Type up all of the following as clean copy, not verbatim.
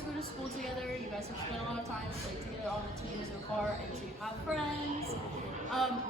guys go to school together, you guys have spent a lot of time playing together on the team so far, and so you have friends.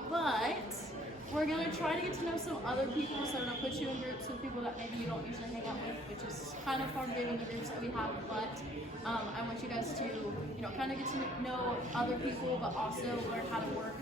But we're going to try to get to know some other people, so I'm going to put you in groups with people that maybe you don't usually hang out with, which is kind of hard given the groups that we have, but I want you guys to, kind of get to know other people, but also learn how to work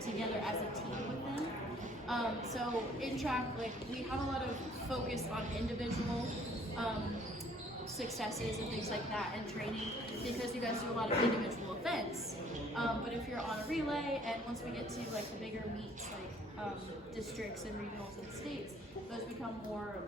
together as a team with them. So in track, we have a lot of focus on individual successes and things like that in training, because you guys do a lot of individual events. But if you're on a relay, and once we get to the bigger meets, districts and regionals and states, those become more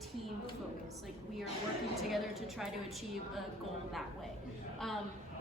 team focused. We are working together to try to achieve a goal that way.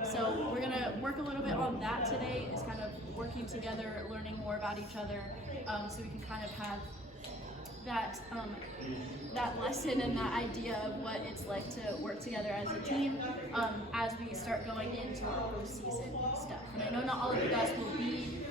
So we're gonna work a little bit on that today, is kind of working together, learning more about each other, so we can kind of have that lesson and that idea of what it's like to work together as a team as we start going into our postseason stuff. And I know not all of you guys will be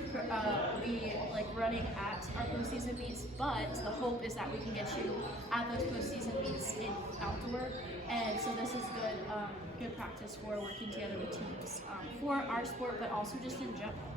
running at our postseason meets, but the hope is that we can get you at those postseason meets in outdoor. And so this is good practice for working together with teams for our sport, but also just in general.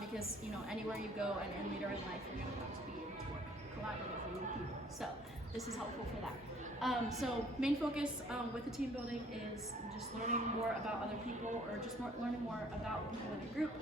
Because anywhere you go and later in life, you're going to have to be able to work collaboratively with people. So this is helpful for that. So main focus with the team building is just learning more about other people, or just learning more about people in a group,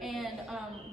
and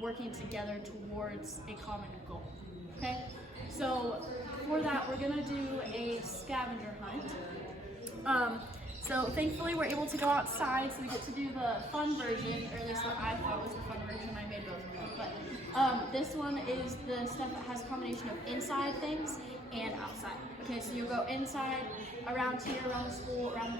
working together towards a common goal. Okay. So for that, we're gonna do a scavenger hunt. So thankfully we're able to go outside, so we get to do the fun version, or at least what I thought was the fun version. I made both of them, but this one is the stuff that has a combination of inside things and outside. Okay, so you'll go inside, around here, around the school, around the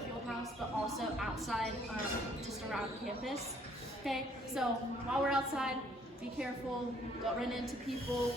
field house, but also outside, just around campus. Okay, so while we're outside, be careful, don't run into people,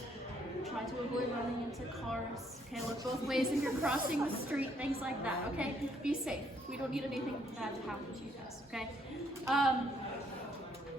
try to avoid running into cars. Okay, look both ways if you're crossing the street, things like that. Okay, be safe. We don't need anything bad to happen to you guys. Okay.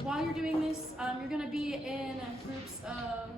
While you're doing this, you're going to be in groups of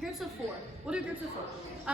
groups of 4. We'll do groups of 4.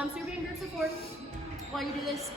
So you're being groups of 4. While you do this,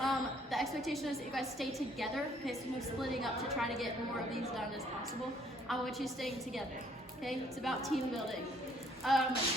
the expectation is that you guys stay together. Okay, so you're splitting up to try to get more of these done as possible. I want you staying together. Okay, it's about team building.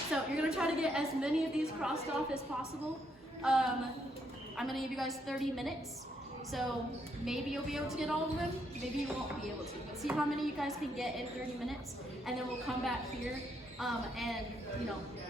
So you're gonna try to get as many of these crossed off as possible. I'm gonna give you guys 30 minutes. So maybe you'll be able to get all of them, maybe you won't be able to. But see how many you guys can get in 30 minutes, and then we'll come back here and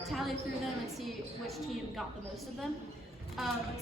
tally through them and see which team got the most of them.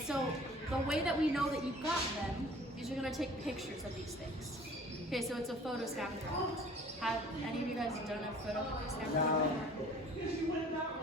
So the way that we know that you've got them is you're gonna take pictures of these things. Okay, so it's a photo scavenger hunt. Have any of you guys done a photo scavenger hunt?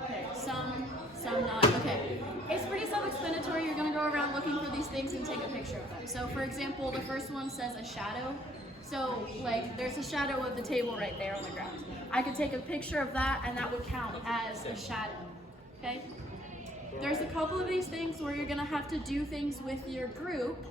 Okay, some not. Okay, it's pretty self-explanatory. You're gonna go around looking for these things and take a picture of them. So for example, the first one says a shadow. So there's a shadow of the table right there on the ground. I could take a picture of that, and that would count as a shadow. Okay. There's a couple of these things where you're gonna have to do things with your group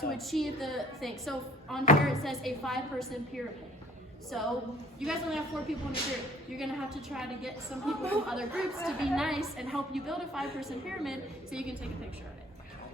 to achieve the thing. So on here it says a 5-person pyramid. So you guys only have 4 people in a group. You're gonna have to try to get some people from other groups to be nice and help you build a 5-person pyramid so you can take a picture of it.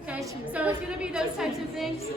Okay, so it's gonna be those types of things.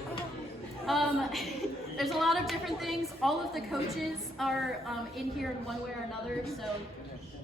There's a lot of different things. All of the coaches are in here in one way or another, so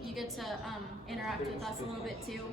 you get to interact with us a little bit too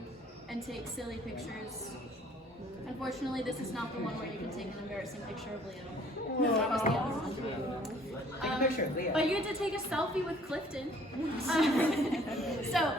and take silly pictures. Unfortunately, this is not the one where you can take an embarrassing picture of Leo. That was the other one. Take a picture of Leo. But you get to take a selfie with Clifton. So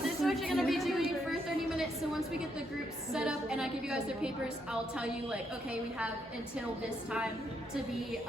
this is what you're going to be doing for 30 minutes. So once we get the groups set up and I give you guys their papers, I'll tell you okay, we have until this time to be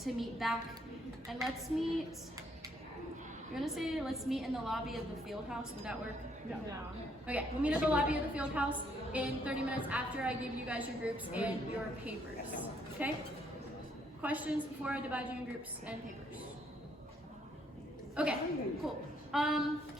to meet back. And let's meet. You're going to say let's meet in the lobby of the field house. Would that work? No. Okay, we'll meet at the lobby of the field house in 30 minutes after I give you guys your groups and your papers. Okay? Questions before I divide you in groups and papers? Okay, cool.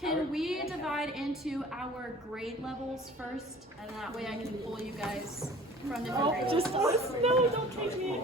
Can we divide into our grade levels first, and that way I can pull you guys from different grades? Just us? No, don't take me.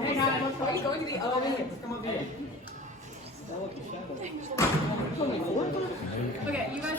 Hey guys, are you going to the elevator? Come over here. Okay, you guys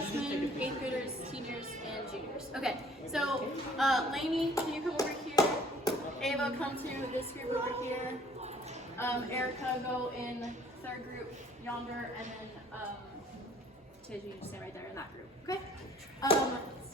freshmen, 8th graders, seniors, and juniors. Okay, so Lainey, can you come over here? Ava, come to this group over here. Erica, go in 3rd group yonder, and then Tej, you just stay right there in that group. Okay.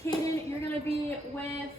Kaden, you're gonna be with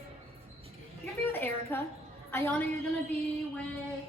Erica. Ayana, you're gonna be with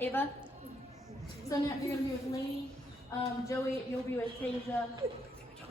Ava. Sonia, you're gonna be with Lainey. Joey, you'll be with Tasia.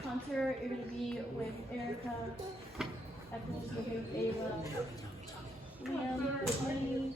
Hunter, you're gonna be with Erica. Echols, you'll be with Ava. Liam with Lainey.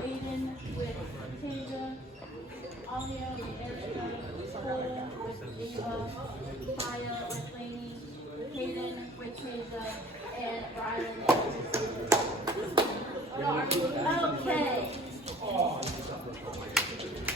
Aiden with Tasia. Alia with Erica. Cole with Ava. Maya with Lainey. Hayden with Tasia. And Rylan with Tasia. Okay.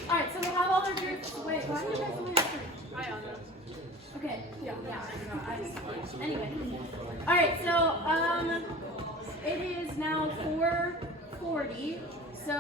Alright, so we have all our groups. Wait, why do you guys only have 3? I don't know. Okay, yeah, anyway. Alright, so it is now 4:40. So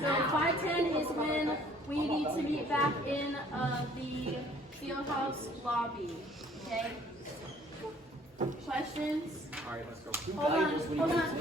5:10 is when we need to meet back in the Fieldhouse lobby. Okay? Questions? Alright, let's go. Hold on.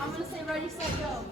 I'm gonna say ready, set, go.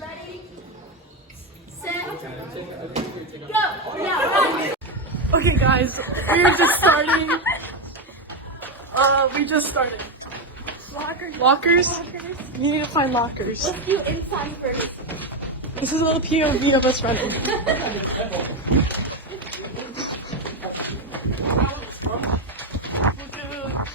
Ready, set, go. Yeah, Okay, guys, we're just starting. We just started. Lockers? We need to find lockers. let's do inside first. This is a little POV of us running.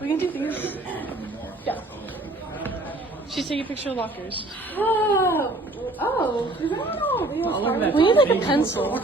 We can do these. Yeah. She's taking a picture of lockers. Oh, is that all? We need like a pencil.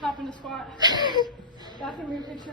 Hop in the squat. Back in your picture.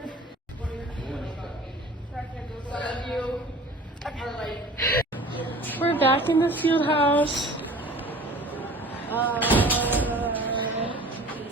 We're back in the field house.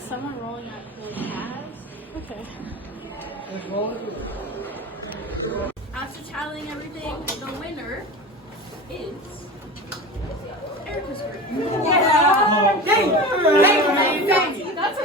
Someone rolling out the calves. Okay. After tallying everything, the winner is Erica's group. Yeah. That's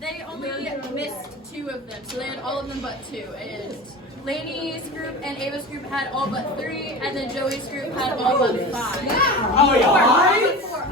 they only missed 2 of them, so they had all of them but 2. And Lainey's group and Ava's group had all but 3, and then Joey's group had all but 5. Oh, yeah.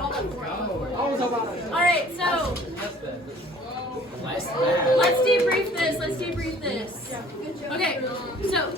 All but 4. All right, so let's debrief this. Okay, so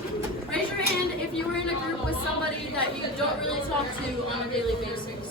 raise your hand if you were in a group with somebody that you don't really talk to on a daily basis.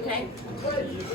Okay?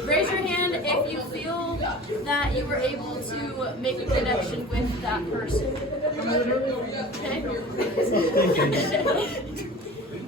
Raise your hand if you feel that you were able to make a connection with that person. Okay?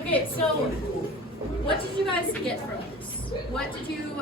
Okay, so what did you guys get from this? What did you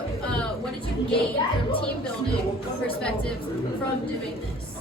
gain from team building perspective from doing this?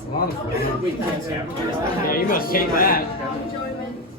Yeah, you must take that.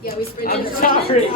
Yeah, we spread I'm sorry.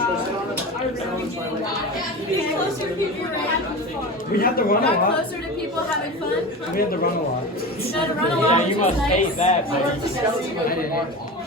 Get closer to people having fun. We had to run a Got lot. closer to people having fun. We had to run a lot. You had to run along. Yeah, you must hate that.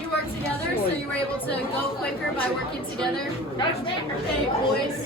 You worked together, so you were able to go quicker by working together. Okay, boys.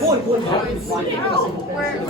We're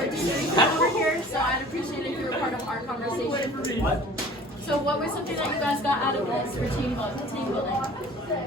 debriefing over here, so I'd appreciate if you were part of our conversation. So what was something that you guys got out of this for team building?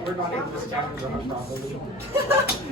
We're not able to stack the run properly.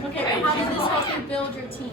Okay, and how did this help you build your team?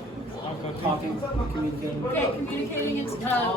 Talking, communicating. Okay, communicating and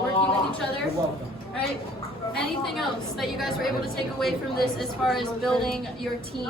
working with each other. You're welcome. Right? Anything else that you guys were able to take away from this as far as building your team?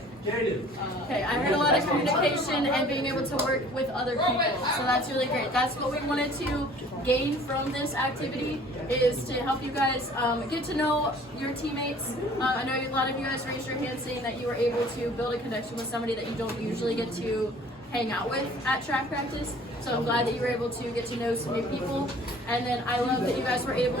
Okay, I heard a lot of communication and being able to work with other people, so that's really great. That's what we wanted to gain from this activity, is to help you guys get to know your teammates. I know a lot of you guys raised your hand saying that you were able to build a connection with somebody that you don't usually get to hang out with at track practice. So I'm glad that you were able to get to know some new people. And then I love that you guys were able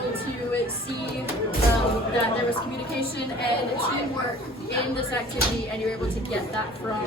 to see that there was communication and teamwork in this activity, and you were able to get that from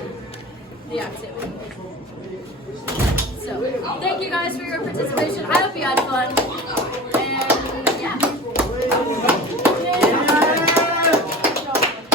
the activity. So thank you guys for your participation. I hope you had fun. And yeah.